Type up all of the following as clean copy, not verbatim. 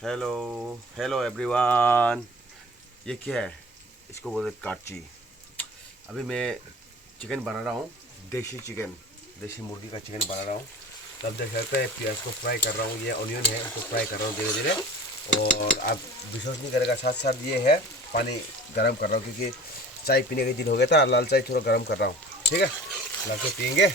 Hello hello everyone. ये क्या है? इसको बोलते काची। अभी मैं चिकन बना रहा हूँ, देसी चिकन, देसी मुर्गी का चिकन बना रहा हूँ। तब देख सकते हैं प्याज को फ्राई कर रहा हूँ, ये ऑनियन है उसको फ्राई कर रहा हूँ धीरे धीरे। और आप विश्वास नहीं करेगा, साथ साथ ये है पानी गर्म कर रहा हूँ क्योंकि चाय पीने के दिन हो गया था, लाल चाय थोड़ा गर्म कर रहा हूँ। ठीक है, लाल चाय पियेंगे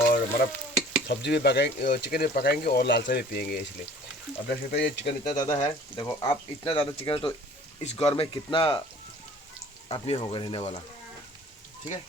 और मतलब सब्जी भी पकाएंगे, चिकन भी पकाएंगे और लाल चाय भी पियेंगे इसलिए। अब देख सकते हैं ये चिकन इतना ज़्यादा है, देखो आप इतना ज़्यादा चिकन है तो इस घर में कितना आदमी होगा रहने वाला। ठीक है,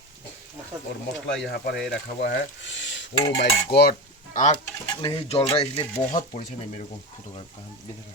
और मसला यहाँ पर है रखा हुआ है। ओ माय गॉड, आग नहीं जल रहा है इसलिए बहुत पोजीशन है मेरे को। फोटोग्राफ कहाँ भी देखा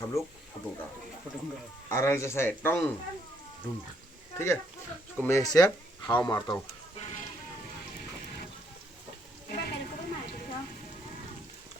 हम लोग फोटोग्राफ आर जैसा है टोंग डूम। ठीक है, इसको मैं इससे हाव मारता हूँ।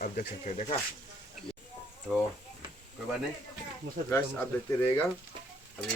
आप देख सकते हैं, देखा तो कोई बात नहीं, बस आप देखते रहेगा। अभी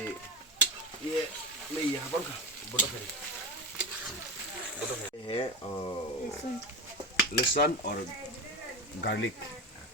ये मैं यहाँ पर बोटो है लहसुन और गार्लिक।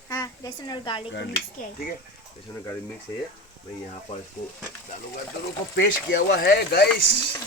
हाँ, लहसुन और गार्लिक मिक्स किया है। ठीक है, लहसुन और गार्लिक मिक्स है। मैं यहाँ पर इसको डालूंगा, दोनों को पेस्ट किया हुआ है गाइस।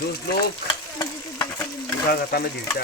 दोस्त लोग खाता में जीता।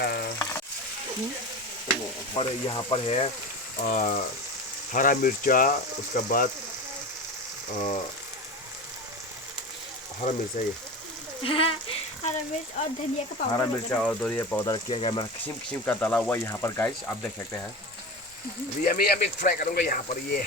और यहाँ पर है हरा मिर्चा, उसके बाद हरा मिर्चा, ये हरा मिर्च और धनिया का पाउडर। हरा मिर्चा और धनिया पाउडर किया गया, मेरा किस्म किस्म का डाला हुआ यहाँ पर गाइस, आप देख सकते हैं। अभी यमी फ्राई करूँगा यहाँ पर। ये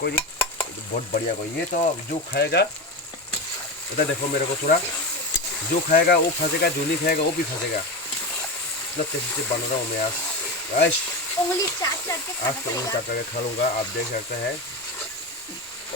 कोई नहीं, तो बहुत बढ़िया। कोई ये तो जो खाएगा उधर देखो मेरे को, थोड़ा जो खाएगा वो फंसेगा, जो नहीं खाएगा वो भी फंसेगा। मतलब टेस्टी से बन रहा हूँ मैं आज उंगली चाट चाट के खाना आज तो पड़ेगा। चाट करके खा लूँगा, आप देख सकते हैं।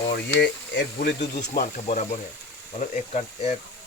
और ये एक गोली दो दुश्मन का बराबर है, मतलब एक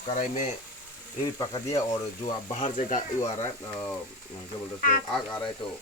कढ़ाई में ये भी पका दिया और जो आप बाहर से वो आ रहा है क्या बोलते हैं, आग आ रहा है तो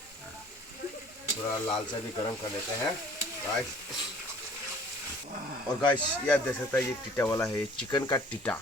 थोड़ा लाल सा भी गर्म कर लेते हैं गाइस। और गाइस ये देख सकते हैं, ये टीटा वाला है, चिकन का टीटा,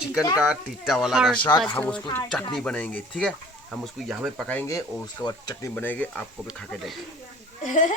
चिकन का टीटा वाला का साथ हम उसको चटनी बनाएंगे। ठीक है, हम उसको यहाँ में पकाएंगे और उसके बाद चटनी बनाएंगे, आपको भी खा के देंगे।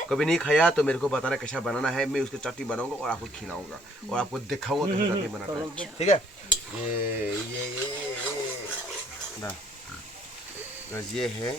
कभी नहीं खाया तो मेरे को बताना कैसा बनाना है, मैं उसकी चटनी बनाऊंगा और आपको खिलाऊंगा और आपको दिखाऊंगा कैसे चटनी बनाता है। ठीक है, ये ना बस ये है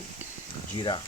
जीरा।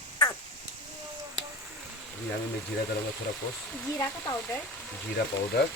यहाँ में मैं जीरा डालूंगा थोड़ा कुछ, जीरा का पाउडर, जीरा पाउडर।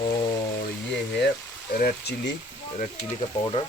और ये है रेड चिली का पाउडर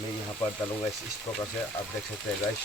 मैं यहाँ पर डालूंगा इस प्रकार से, आप देख सकते हैं गाइस।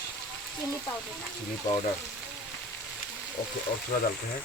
चिली पाउडर ओके, और थोड़ा डालते हैं,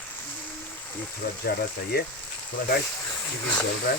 ये थोड़ा ज़्यादा चाहिए थोड़ा गाइस क्योंकि जल रहा है।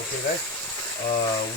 ओके गाइस,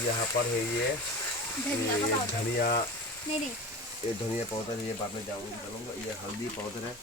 यहाँ पर है ये धनिया, नहीं ये धनिया पाउडर है, ये बाद में डालूंगा। ये हल्दी पाउडर है।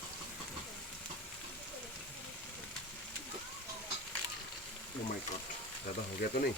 ओ माय गॉड, ज़्यादा हो गया तो नहीं,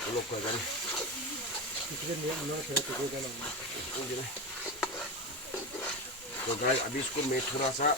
वो लोग कोई नहीं। तो गाइस अभी इसको मैं थोड़ा सा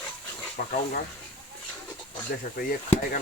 पकाऊंगा। अब देख सकते हैं ये खाएगा,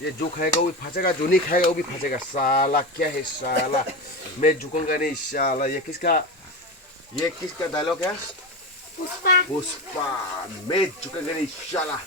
ये जो खाएगा वो भी फंसेगा, जो नहीं खाएगा वो भी फंसेगा। साला क्या है साला, मैं झुकूंगा नहीं साला। ये किसका डायलॉग है? पुष्पा, मैं झुकूंगा नहीं साला।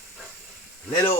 ले लो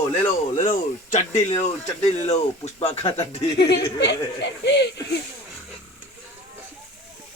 चड्डी ले लो पुष्पा का चड्डी।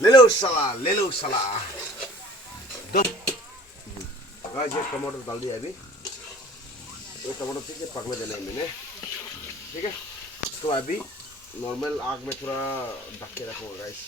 ले लो साला दो। गाइस ये टमाटर डाल दिया अभी, ये टमाटर ठीक है पकने देना है मैंने। ठीक है, तो अभी नॉर्मल आग में थोड़ा ढक के रखूँगा गाइस।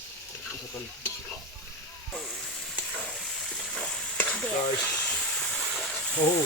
ओह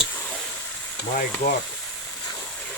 माय गॉड,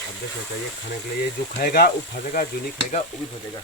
अब देख सकते हैं ये खाने के लिए, ये जो खाएगा वो फंसेगा, जो नहीं खाएगा वो भी फंसेगा।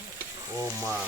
ओ माँ,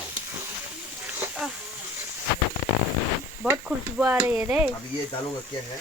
बहुत खुशबू आ रही है रे। अब ये डालूंगा क्या है,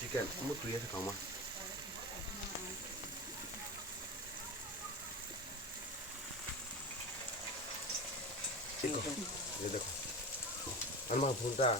चिकन। मैं तो ये से खाऊंगा। ये देखो अनमा भूनता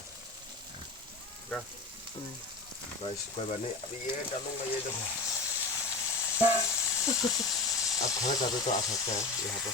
क्या गाइस, कोई बात नहीं। अभी ये डालूंगा, ये देखो आप खाना चाहते तो आ सकते हैं यहाँ पर,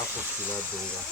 आपको खिला दूंगा।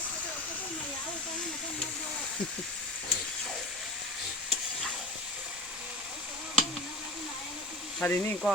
हरी नहीं को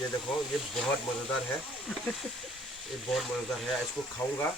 ये देखो, ये बहुत मज़ेदार है। ये बहुत मज़ेदार है, इसको खाऊंगा।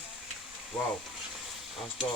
वाह, आज तो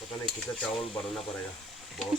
पता नहीं कितना चावल बनाना पड़ेगा। बहुत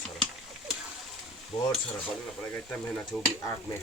सारा बनाना पड़ेगा। इतना मेहनत है, वो भी आग में।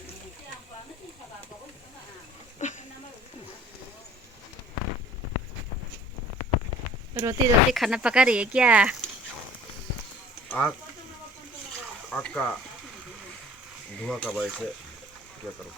रोटी रोटी खाना पका रही है क्या? आग आग का धुआं का वजह से क्या करूँ।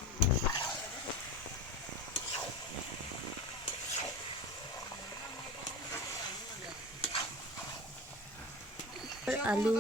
आलू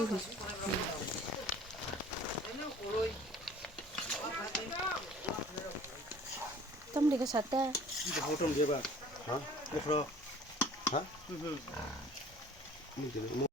तुम देखो साथ है। फोटो में जेबा हाँ देखो हाँ। नहीं,